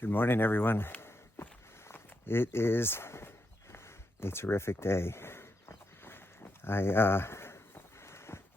Good morning, everyone. It is a terrific day. I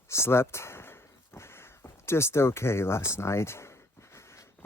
slept just okay last night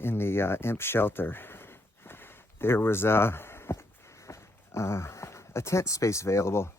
in the imp shelter. There was a tent space available,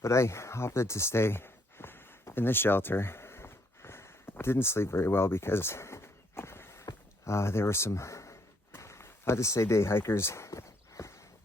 but I opted to stay in the shelter. Didn't sleep very well because there were some, I'll just say, day hikers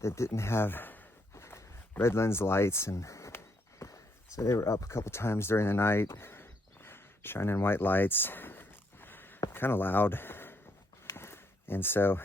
that didn't have red lens lights, and so they were up a couple times during the night, shining white lights, kind of loud, and so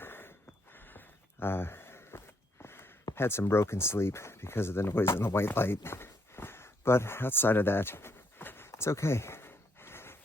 had some broken sleep because of the noise and the white light. But outside of that, it's okay.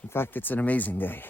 In fact, it's an amazing day.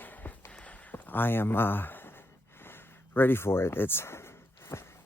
I am ready for it. It's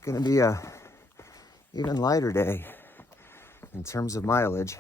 gonna be a even lighter day in terms of mileage.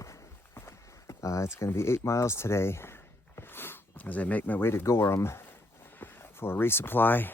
It's gonna be 8 miles today as I make my way to Gorham for a resupply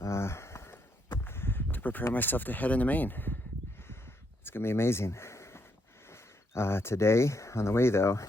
to prepare myself to head into Maine. It's gonna be amazing. Today, on the way though,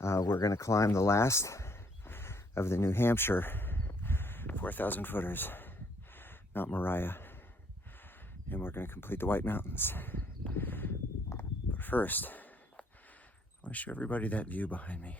we're gonna climb the last of the New Hampshire 4,000 footers, Mount Moriah, and we're going to complete the White Mountains. But first, I want to show everybody that view behind me.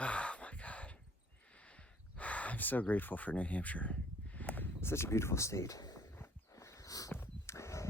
Oh my God. I'm so grateful for New Hampshire. It's such a beautiful state.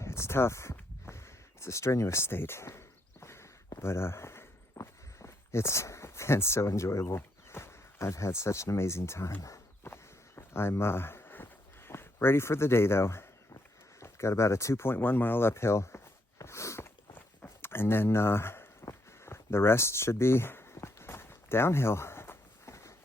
It's tough. It's a strenuous state, but it's been so enjoyable. I've had such an amazing time. I'm ready for the day though. Got about a 2.1 mile uphill, and then the rest should be downhill,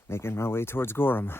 making my way towards Gorham.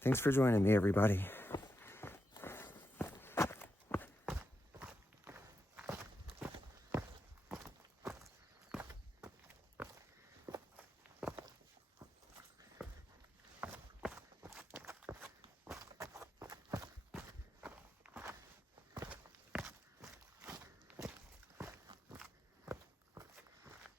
Thanks for joining me, everybody.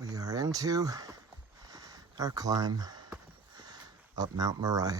We are into our climb up Mount Moriah.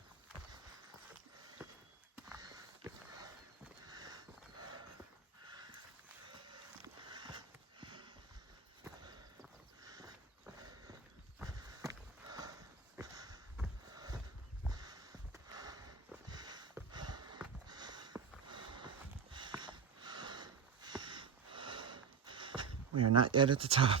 We are not yet at the top.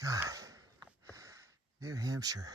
God, New Hampshire,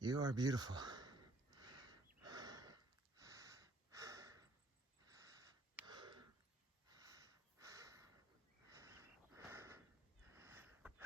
you are beautiful.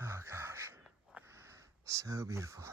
Oh gosh, so beautiful.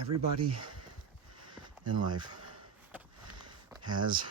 Everybody in life has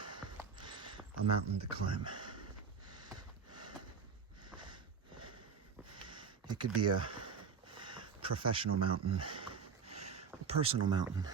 a mountain to climb. It could be a professional mountain, a personal mountain,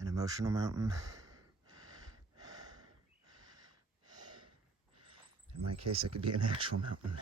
an emotional mountain. In my case, it could be an actual mountain.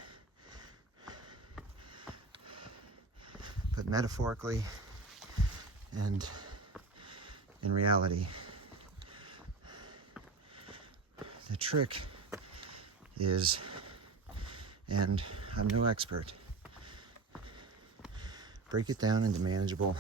But metaphorically and in reality, the trick is, and I'm no expert, break it down into manageable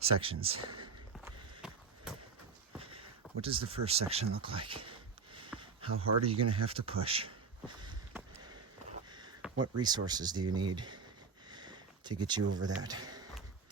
sections. What does the first section look like? How hard are you going to have to push? What resources do you need? to get you over that?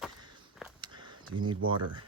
Do you need water?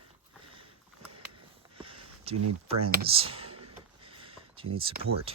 Do you need friends? Do you need support?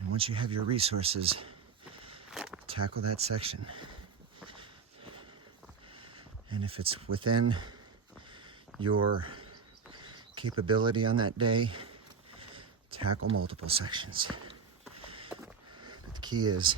And once you have your resources, tackle that section. And if it's within your capability on that day, tackle multiple sections. But the key is,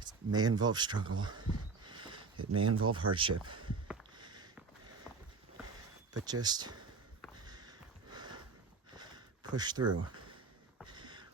it may involve struggle, it may involve hardship, but just push through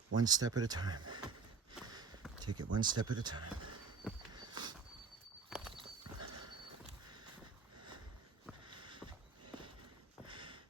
one step at a time. Take it one step at a time.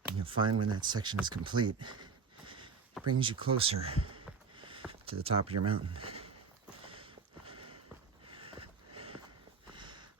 And you'll find when that section is complete, it brings you closer to the top of your mountain.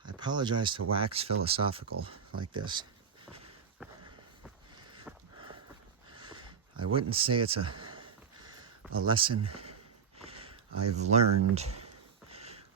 I apologize to wax philosophical like this. I wouldn't say it's a lesson I've learned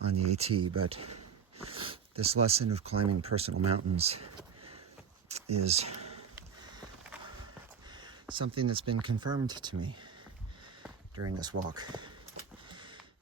on the AT, but this lesson of climbing personal mountains is something that's been confirmed to me during this walk.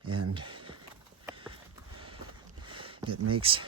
And it makes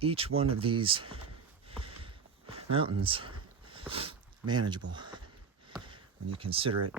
each one of these mountains manageable when you consider it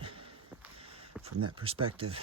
from that perspective.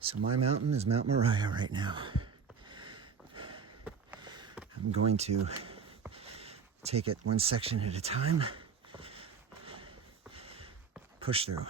So my mountain is Mount Moriah right now. I'm going to take it one section at a time, push through.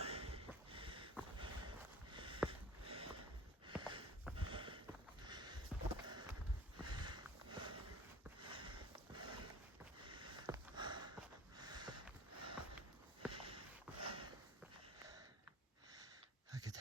Look at that.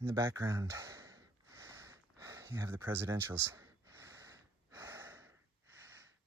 In the background, you have the presidentials.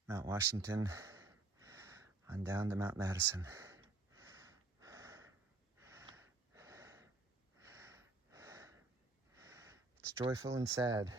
Mount Washington on down to Mount Madison. It's joyful and sad.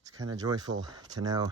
It's kind of joyful to know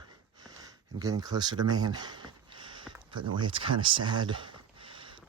I'm getting closer to Maine, but in a way it's kind of sad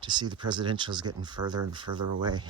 to see the presidentials getting further and further away.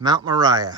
Mount Moriah.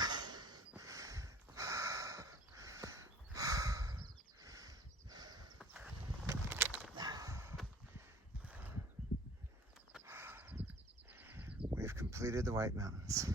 We've completed the White Mountains.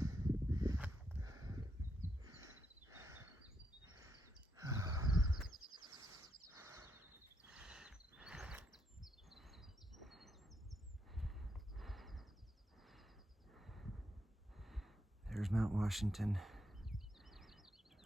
There's Mount Washington,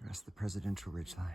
the rest of the presidential ridgeline.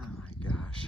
Oh my gosh.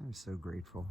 I'm so grateful.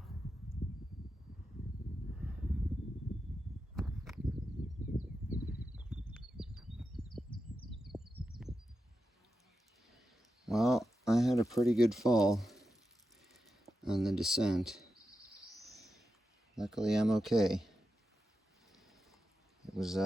Well, I had a pretty good fall on the descent. Luckily, I'm okay. It was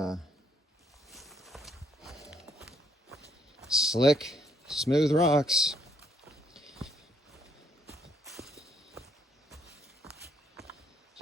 slick, smooth rocks.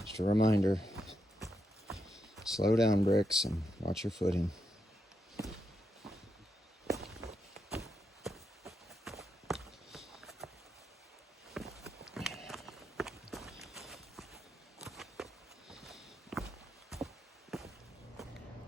Just a reminder, slow down, Bricks, and watch your footing.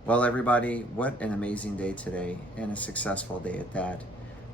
Well, everybody, what an amazing day today, and a successful day at that.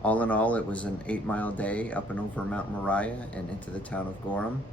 All in all, it was an 8-mile day up and over Mount Moriah and into the town of Gorham.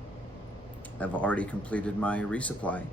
I've already completed my resupply.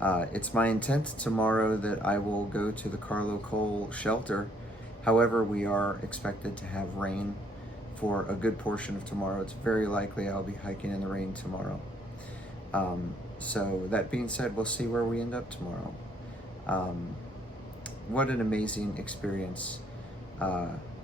It's my intent tomorrow that I will go to the Carlo Cole shelter. However, we are expected to have rain for a good portion of tomorrow. It's very likely I'll be hiking in the rain tomorrow. So that being said, we'll see where we end up tomorrow. What an amazing experience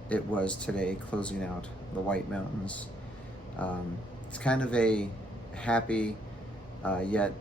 it was today, closing out the White Mountains. It's kind of a happy yet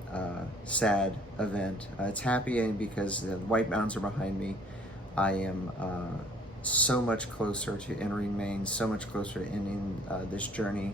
sad event. It's happy because the White Mountains are behind me. I am so much closer to entering Maine, so much closer to ending this journey,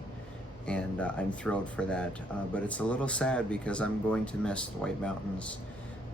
and I'm thrilled for that. But it's a little sad because I'm going to miss the White Mountains.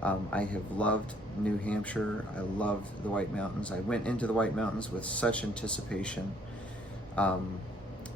I have loved New Hampshire. I loved the White Mountains. I went into the White Mountains with such anticipation.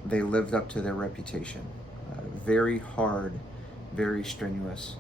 They lived up to their reputation. Very hard, very strenuous,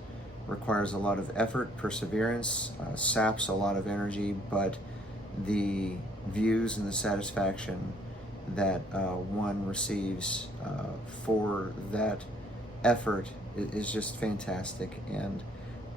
requires a lot of effort, perseverance, saps a lot of energy, but the views and the satisfaction that one receives for that effort is just fantastic. And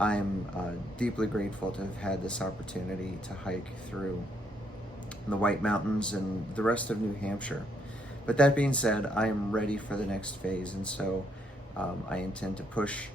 I'm deeply grateful to have had this opportunity to hike through the White Mountains and the rest of New Hampshire. But that being said, I am ready for the next phase, and so I intend to push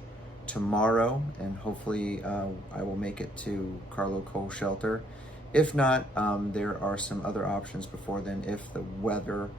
tomorrow, and hopefully I will make it to Carlo Cole shelter. If not, there are some other options before then if the weather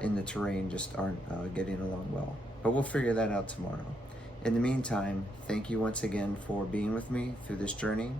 in the terrain just aren't getting along well. But we'll figure that out tomorrow. In the meantime, thank you once again for being with me through this journey.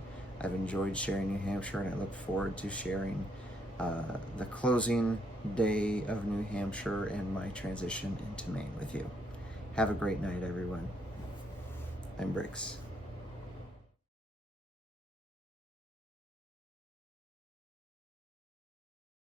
I've enjoyed sharing New Hampshire, and I look forward to sharing the closing day of New Hampshire and my transition into Maine with you. Have a great night, everyone. I'm Briggs.